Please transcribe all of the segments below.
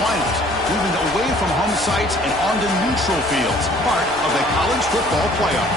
plant, moving away from home sites and onto neutral fields, part of the college football playoff.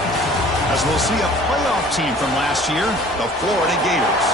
As we'll see a playoff team from last year, the Florida Gators,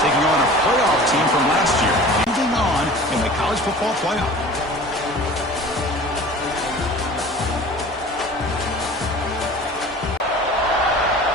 taking on a playoff team from last year, moving on in the college football playoff.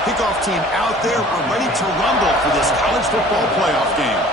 Kickoff team out there. We're ready to rumble for this college football playoff game.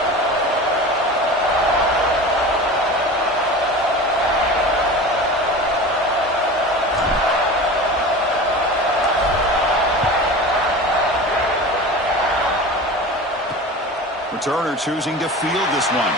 Returner choosing to field this one.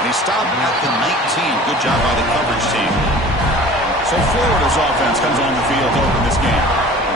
And he stopped at the 19. Good job by the coverage team. So Florida's offense comes on the field to open this game.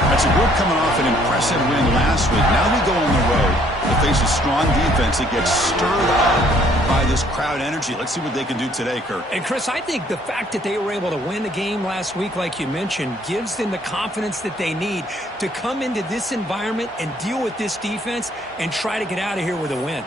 That's a group coming off an impressive win last week. Now we go on the road to face a strong defense that gets stirred up by this crowd energy. Let's see what they can do today, Kurt. And, Chris, I think the fact that they were able to win the game last week, like you mentioned, gives them the confidence that they need to come into this environment and deal with this defense and try to get out of here with a win.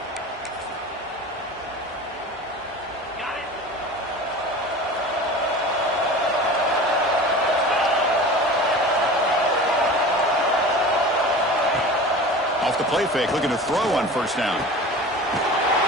Off the play fake, looking to throw on first down.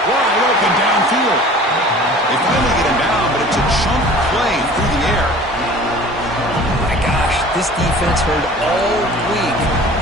Wide open downfield. They finally get him down, but it's a chunk play through the air. My gosh, this defense heard all week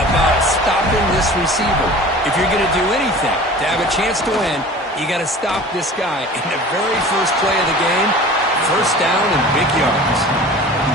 about stopping this receiver. If you're going to do anything to have a chance to win, you got to stop this guy. In the very first play of the game, first down and big yards.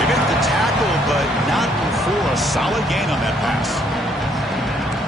They make the tackle, but not before a solid gain on that pass.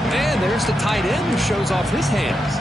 And there's the tight end who shows off his hands.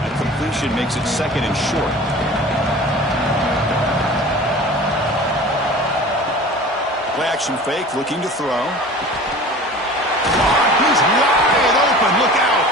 That completion makes it second and short. Play action fake, looking to throw. He's wide open, look out.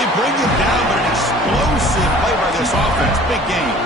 They bring him down, but an explosive play by this offense. Big game.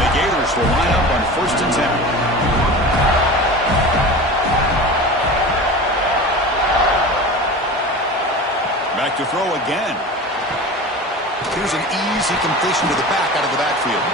The Gators will line up on 1st and 10. Back to throw again. Here's an easy completion to the back out of the backfield.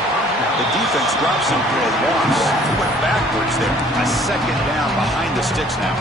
The defense drops him for a loss. He went backwards there. A second down behind the sticks now.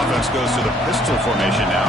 Offense goes to the pistol formation now.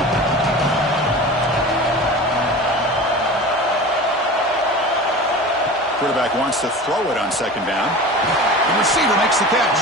Quarterback wants to throw it on second down. The receiver makes the catch.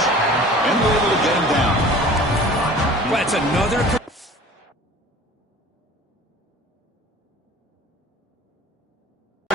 And we're able to get him down. Well, that's another...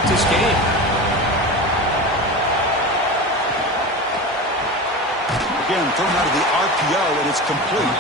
this game. Again, thrown out of the RPO, and it's complete.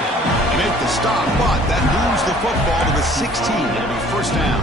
They make the stop, but that moves the football to the 16. It'll be first down.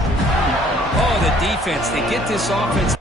Oh, the defense. They get this offense.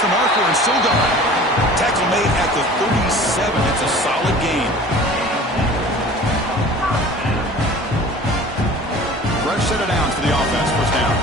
The marker and still going. Tackle made at the 37. It's a solid gain. Fresh set of downs for the offense. First down.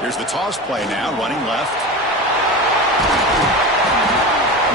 Here's the toss play now, running left.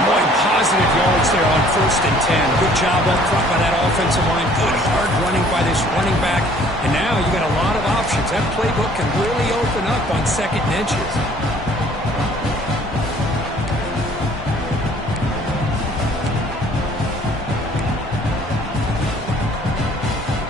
Boy, positive yards there on 1st and 10. Good job up front by that offensive line. Good hard running by this running back. And now you got a lot of options. That playbook can really open up on 2nd and inches.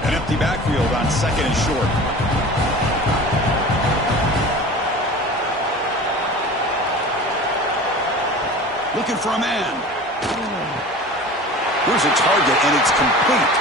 An empty backfield on 2nd and short. Looking for a man. Here's a target, and it's complete.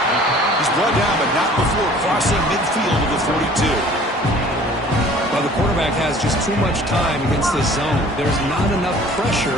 He's brought down, but not before crossing midfield of the 42. Well, the quarterback has just too much time against this zone. There's not enough pressure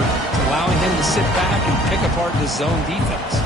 allowing him to sit back and pick apart the zone defense.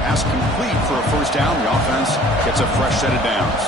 Pass complete for a first down. The offense gets a fresh set of downs.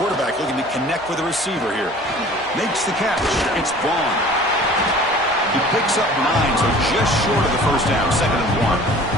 Quarterback looking to connect with the receiver here. Makes the catch. It's Vaughn. He picks up 9, so just short of the first down. 2nd and 1.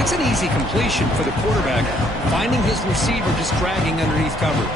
That's an easy completion for the quarterback, finding his receiver just dragging underneath coverage.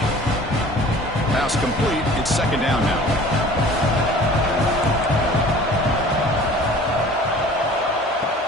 Pass complete. It's 2nd down now.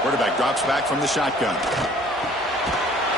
Quarterback drops back from the shotgun.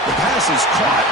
The pass is caught.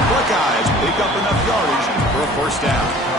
The Buckeyes pick up enough yardage for a first down.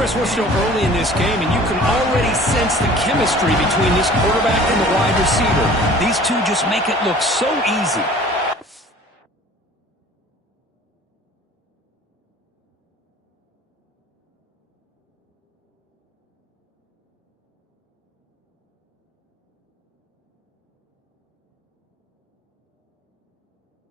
Chris, we're still early in this game, and you can already sense the chemistry between this quarterback and the wide receiver. These two just make it look so easy.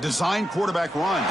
Design quarterback run.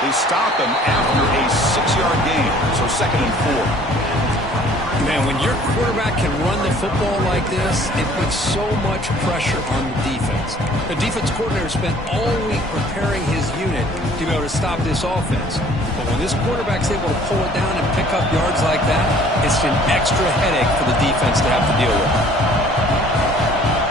They stop him after a 6-yard gain, so 2nd and 4. Man, when your quarterback can run the football like this, it puts so much pressure on the defense. The defense coordinator spent all week preparing his unit to be able to stop this offense. But when this quarterback's able to pull it down and pick up yards like that, it's an extra headache for the defense to have to deal with.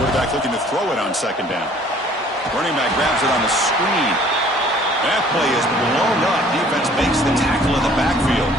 Quarterback looking to throw it on 2nd down. Running back grabs it on the screen. That play is blown up. Defense makes the tackle in the backfield.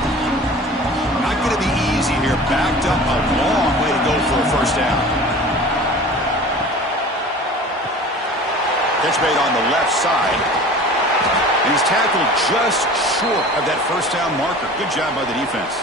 Not going to be easy here. Backed up a long way to go for a 1st down. Pitch made on the left side. He's tackled just short of that 1st down marker. Good job by the defense.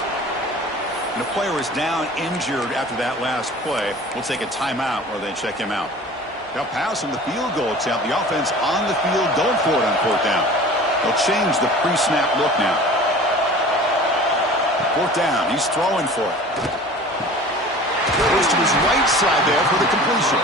And the player is down injured after that last play. We'll take a timeout while they check him out. Now pass from the field goal attempt. The offense on the field going for it on 4th down. They'll change the pre-snap look now. 4th down. He's throwing for it. Goes to his right side there for the completion.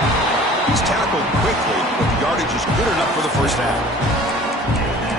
He's tackled quickly, but the yardage is good enough for the 1st down.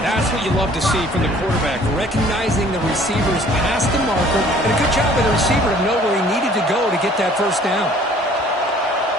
That's what you love to see from the quarterback, recognizing the receiver's past the marker, and a good job by the receiver to know where he needed to go to get that 1st down.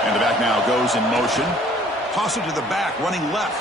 And the back now goes in motion. Toss it to the back, running left.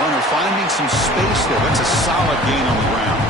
Runner finding some space there. That's a solid gain on the ground.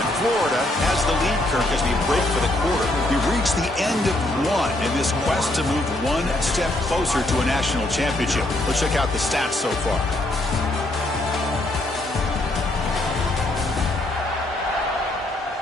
And Florida has the lead, Kirk, as we break for the quarter. We've reached the end of one in this quest to move one step closer to a national championship. Let's check out the stats so far.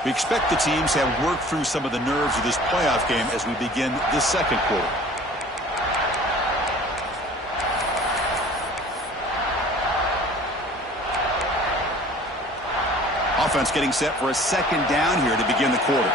We expect the teams to have worked through some of the nerves of this playoff game as we begin the 2nd quarter. Offense getting set for a 2nd down here to begin the quarter.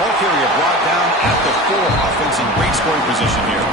Ball carrier brought down at the 4. Offense in great scoring position here.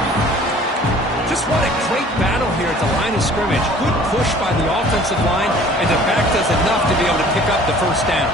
Just what a great battle here at the line of scrimmage. Good push by the offensive line, and the back does enough to be able to pick up the 1st down.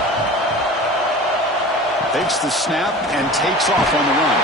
Takes the snap and takes off on the run.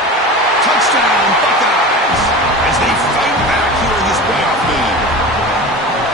Touchdown, Buckeyes! As they fight back here in this playoff game.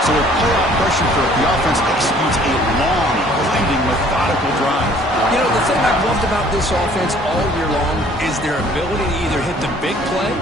So with playoff pressure, the offense executes a long, grinding, methodical drive. You know, the thing I've loved about this offense all year long is their ability to either hit the big play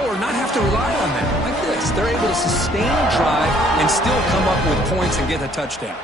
or not have to rely on them. Like this, they're able to sustain a drive and still come up with points and get a touchdown.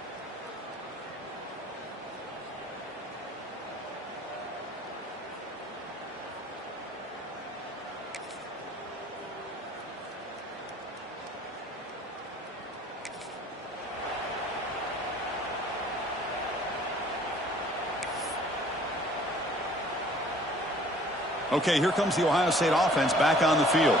Okay, here comes the Ohio State offense back on the field.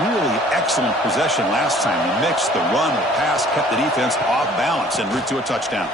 Really excellent possession last time. The mix, the run, the pass kept the defense off balance en route to a touchdown.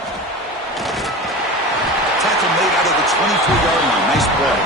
Tackle made out of the 24-yard line. Nice play.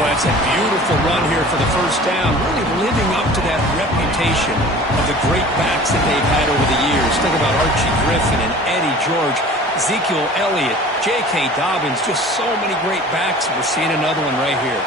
Well, it's a beautiful run here for the 1st down, really living up to that reputation of the great backs that they've had over the years. Think about Archie Griffin and Eddie George, Ezekiel Elliott, J.K. Dobbins, just so many great backs. We're seeing another one right here.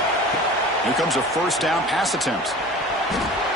Here comes a 1st down pass attempt.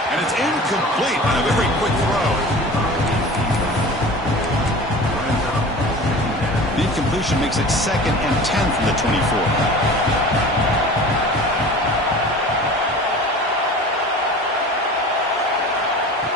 And it's incomplete on a very quick throw. The incompletion makes it 2nd and 10 from the 24.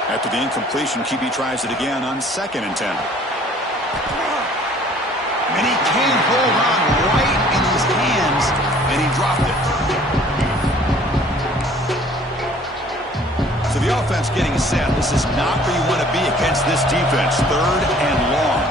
After the incompletion, QB tries it again on 2nd and 10. And he can't hold on right in his hands, and he dropped it. So the offense getting set. This is not where you want to be against this defense. 3rd and long.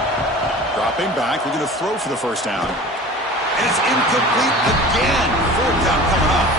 Dropping back. We're going to throw for the 1st down. And it's incomplete again. 4th down coming up.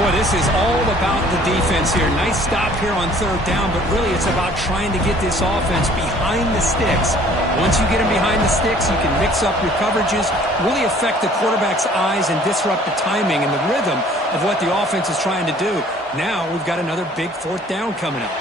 Boy, this is all about the defense here. Nice stop here on third down, but really it's about trying to get this offense behind the sticks. Once you get them behind the sticks, you can mix up your coverages, really affect the quarterback's eyes and disrupt the timing and the rhythm of what the offense is trying to do. Now we've got another big fourth down coming up.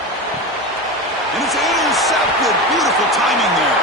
And it's intercepted. Beautiful timing there.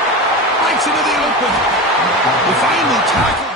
Breaks into the open. We finally tackle.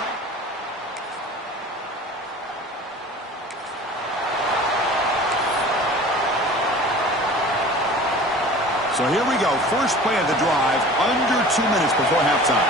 So here we go. First play of the drive, under 2 minutes before halftime.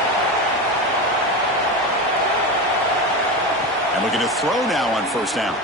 And looking to throw now on first down.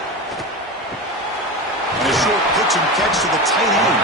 And a short pitch and catch to the tight end.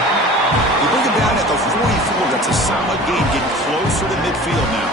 They bring him down at the 44. That's a solid gain, getting closer to midfield now.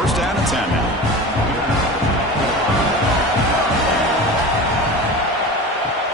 First down and 10 now.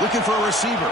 Looking for a receiver.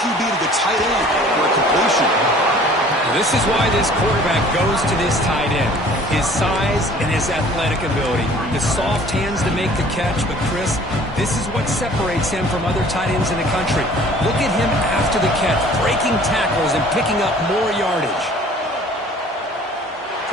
QB to the tight end for a completion. This is why this quarterback goes to this tight end. His size and his athletic ability. The soft hands to make the catch, but Chris, this is what separates him from other tight ends in the country. Look at him after the catch, breaking tackles and picking up more yardage.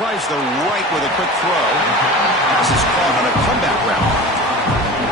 Tries the right with a quick throw. Pass is caught on a comeback route.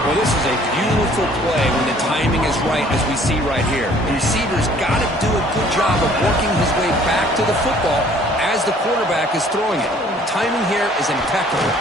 Well, this is a beautiful play when the timing is right, as we see right here. The receiver's got to do a good job of working his way back to the football as the quarterback is throwing it. The timing here is impeccable.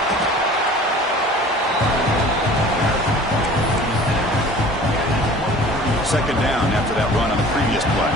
Second down after that run on the previous play.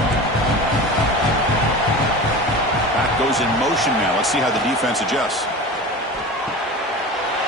Back goes in motion now. Let's see how the defense adjusts.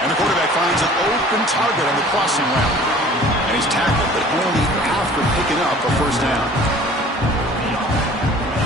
And the quarterback finds an open target on the crossing route. And he's tackled, but only after picking up a first down.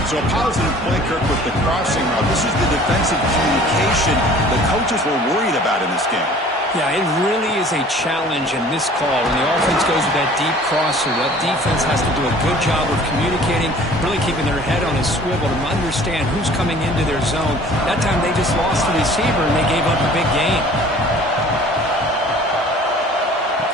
So a positive play, Kirk, with the crossing route. This is the defensive communication the coaches were worried about in this game. Yeah, it really is a challenge in this call. When the offense goes with that deep crosser, that defense has to do a good job of communicating, really keeping their head on a swivel to understand who's coming into their zone. That time they just lost the receiver and they gave up a big gain.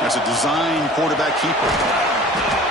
That's a design quarterback keeper.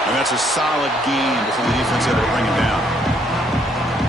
And that's a solid gain before the defense able to bring him down.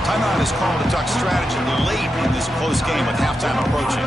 Timeout is called to talk strategy late in this close game with halftime approaching.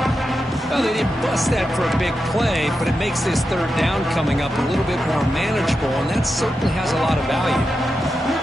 Well, they didn't bust that for a big play, but it makes this third down coming up a little bit more manageable, and that certainly has a lot of value.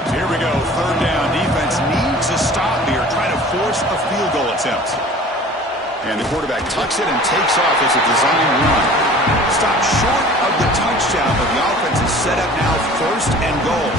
So here we go, third down. Defense needs to stop here, try to force a field goal attempt. And the quarterback tucks it and takes off as a design run. Stopped short of the touchdown, but the offense is set up now first and goal.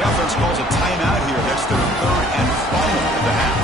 The offense calls a timeout here. That's their third and final of the half.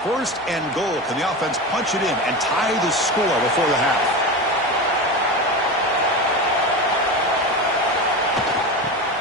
First and goal. Can the offense punch it in and tie the score before the half?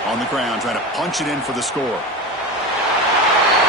On the ground, trying to punch it in for the score.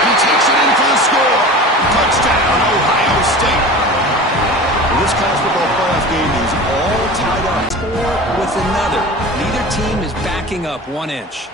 He takes it in for the score. Touchdown, Ohio State. Well, this college football playoff game is all tied up. Score with another. Neither team is backing up 1 inch.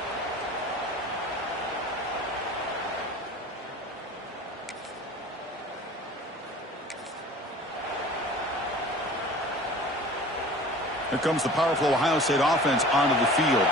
Here comes the powerful Ohio State offense onto the field.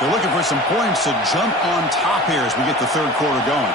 They're looking for some points to jump on top here as we get the third quarter going.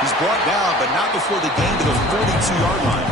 He's brought down, but not before the gain to the 42-yard line.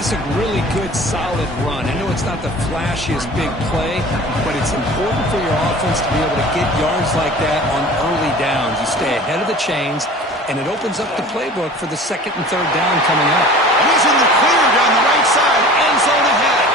It's a really good, solid run. I know it's not the flashiest big play, but it's important for your offense to be able to get yards like that on early downs. You stay ahead of the chains, and it opens up the playbook for the second and third down coming up. And he's in the clear down the right side, end zone ahead.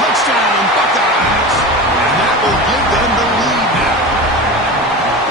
Touchdown, Buckeyes. And that will give them the lead now.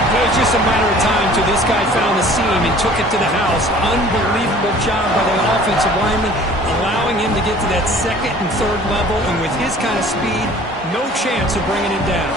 It was just a matter of time till this guy found the seam and took it to the house. Unbelievable job by the offensive lineman, allowing him to get to that second and third level, and with his kind of speed, no chance of bringing him down.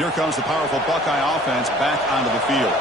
here comes the powerful Buckeye offense back onto the field.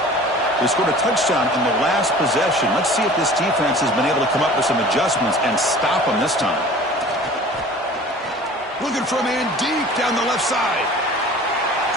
They scored a touchdown on the last possession. Let's see if this defense has been able to come up with some adjustments and stop them this time. Looking for a man deep down the left side.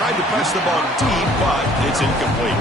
Tried to press the ball deep, but it's incomplete.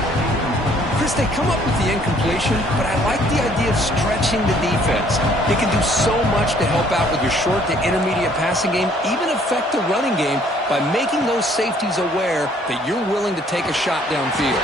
Chris, they come up with the incompletion, but I like the idea of stretching the defense. It can do so much to help out with your short to intermediate passing game, even affect the running game by making those safeties aware that you're willing to take a shot downfield.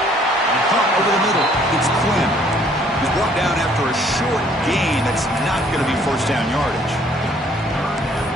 Pump over the middle. It's Quinn. He's brought down after a short gain that's not going to be first down yardage.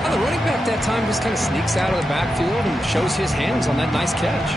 Well, the running back that time just kind of sneaks out of the backfield and shows his hands on that nice catch.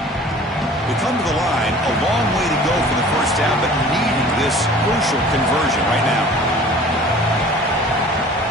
We come to the line, a long way to go for the first down, but needing this crucial conversion right now.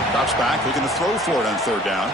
Drops back, looking to throw for it on third down.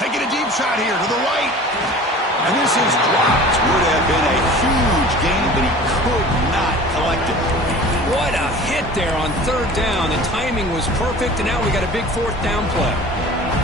Taking a deep shot here to the right. And this is dropped. Would have been a huge gain, but he could not collect it. What a hit there on third down. The timing was perfect, and now we got a big fourth down play.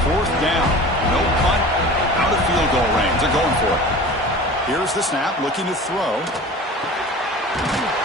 Fourth down. No punt. Out of field goal range. They're going for it. Here's the snap, looking to throw.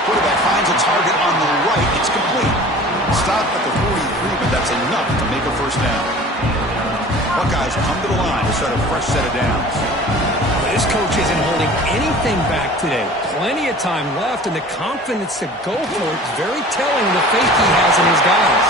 Quarterback finds a target on the right. It's complete. Stop at the 43, but that's enough to make a first down. Buckeyes come to the line to start a fresh set of downs. This coach isn't holding anything back today. Plenty of time left, and the confidence to go for it is very telling of the faith he has in his guys.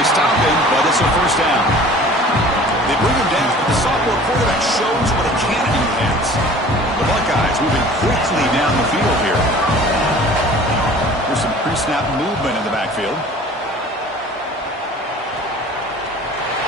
They stop him, but it's a first down. They bring him down, but the sophomore quarterback shows what a cannon he has. The Buckeyes moving quickly down the field here. There's some pre-snap movement in the backfield.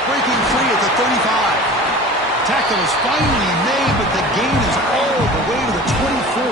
Breaking free at the 35. Tackle is finally made, but the gain is all the way to the 24.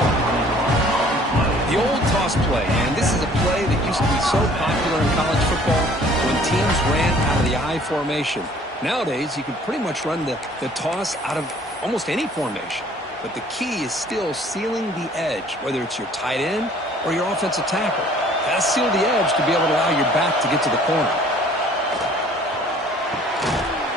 The old toss play, and this is a play that used to be so popular in college football when teams ran out of the I formation. Nowadays, you can pretty much run the toss out of almost any formation. But the key is still sealing the edge, whether it's your tight end or your offensive tackle. Got to seal the edge to be able to allow your back to get to the corner.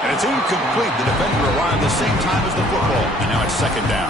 And it's incomplete. The defender arrived the same time as the football. And now it's second down.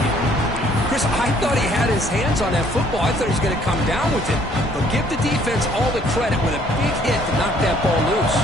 Chris, I thought he had his hands on that football. I thought he was going to come down with it. But give the defense all the credit with a big hit to knock that ball loose.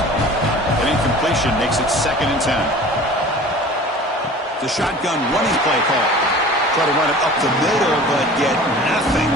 An incompletion makes it 2nd and 10. The shotgun running play call. Try to run it up the middle, but get nothing.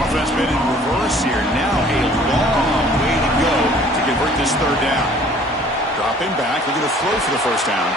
Offense been in reverse here. Now a long way to go to convert this third down. Dropping back, looking to throw for the first down.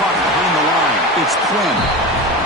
Caught behind the line. It's Quinn.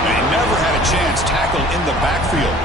And he never had a chance tackled in the backfield.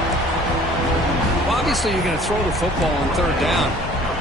Well, obviously, you're going to throw the football on third down.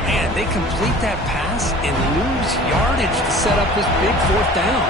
Man, they complete that pass and lose yardage to set up this big fourth down.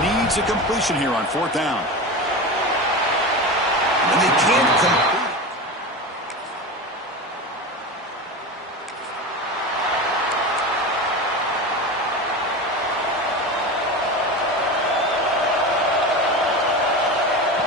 Needs a completion here on fourth down. And they can't complete.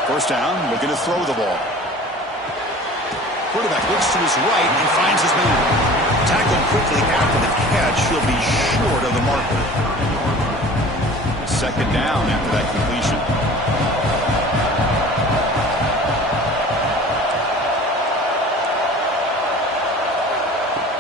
First down, looking to throw the ball. Quarterback looks to his right and finds his man. Tackled quickly after the catch. He'll be short of the marker. Second down after that completion.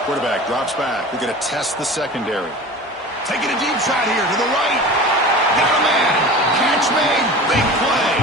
Quarterback drops back. We're going to test the secondary. Taking a deep shot here to the right. Got a man. Catch made. Big play.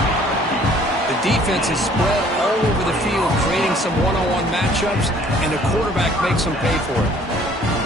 The defense is spread all over the field, creating some one-on-one matchups, and the quarterback makes them pay for it.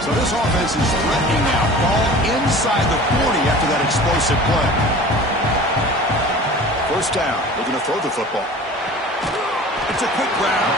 So this offense is threatening now. Ball inside the 40 after that explosive play. First down. Looking to throw the football. It's a quick grab.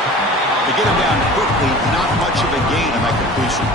To get him down quickly, not much of a gain on that completion.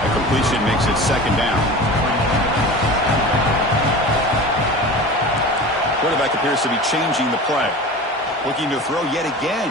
That completion makes it second down. Quarterback appears to be changing the play. Looking to throw yet again.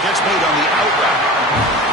Gets made on the out route.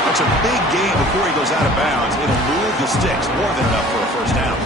That's a big gain before he goes out of bounds. It'll move the sticks. More than enough for a first down.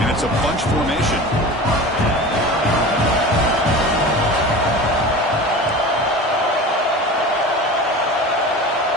And it's a bunch formation.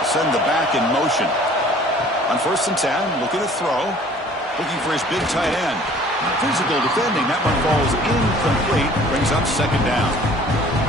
Send the back in motion. On 1st and 10, looking to throw. Looking for his big tight end. Physical defending. That one falls incomplete. Brings up second down.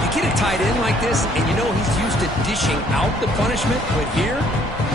You get a tight end like this, and you know he's used to dishing out the punishment, but here,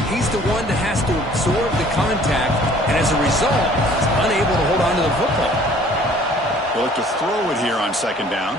he's the one that has to absorb the contact, and as a result, he's unable to hold on to the football. He'll look to throw it here on second down.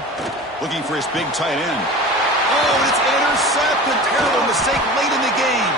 Looking for his big tight end. Oh, and it's intercepted. Terrible mistake late in the game.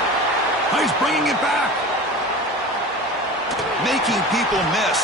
He's bringing it back. Making people miss.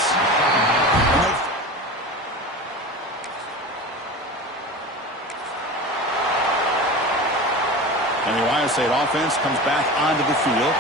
And the Ohio State offense comes back onto the field.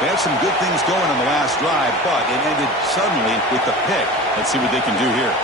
They had some good things going on the last drive, but it ended suddenly with the pick. Let's see what they can do here.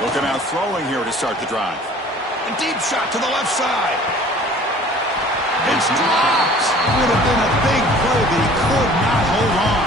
Looking out throwing here to start the drive. A deep shot to the left side. It's dropped. Would have been a big play, but he could not hold on.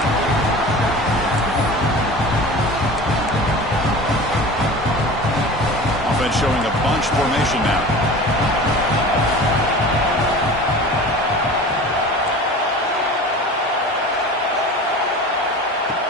Offense showing a bunch formation now.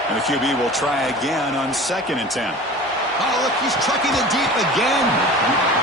And the QB will try again on 2nd and 10. Oh, look, he's trucking it deep again.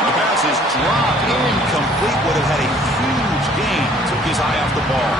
The pass is dropped incomplete. Would have had a huge gain. Took his eye off the ball.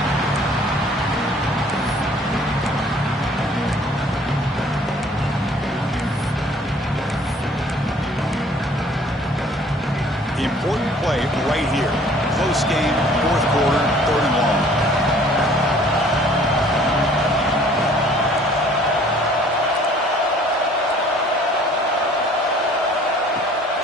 The important play right here. Close game, 4th quarter, 3rd and long.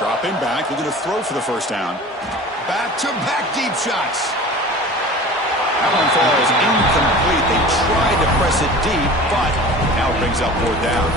Dropping back, looking to throw for the first down. Back-to-back deep shots. That one falls incomplete. They tried to press it deep, but now it brings up 4th down.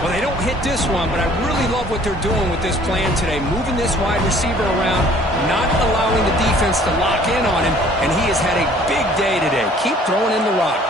Well, they don't hit this one, but I really love what they're doing with this plan today. Moving this wide receiver around, not allowing the defense to lock in on him, and he has had a big day today. Keep throwing in the rock.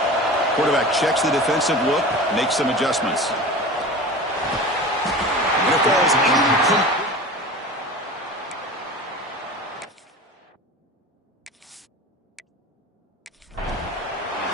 Quarterback checks the defensive look, makes some adjustments. And it falls incomplete.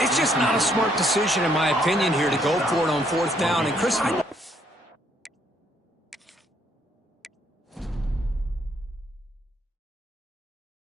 It's just not a smart decision, in my opinion, here to go for it on 4th down. And Chris,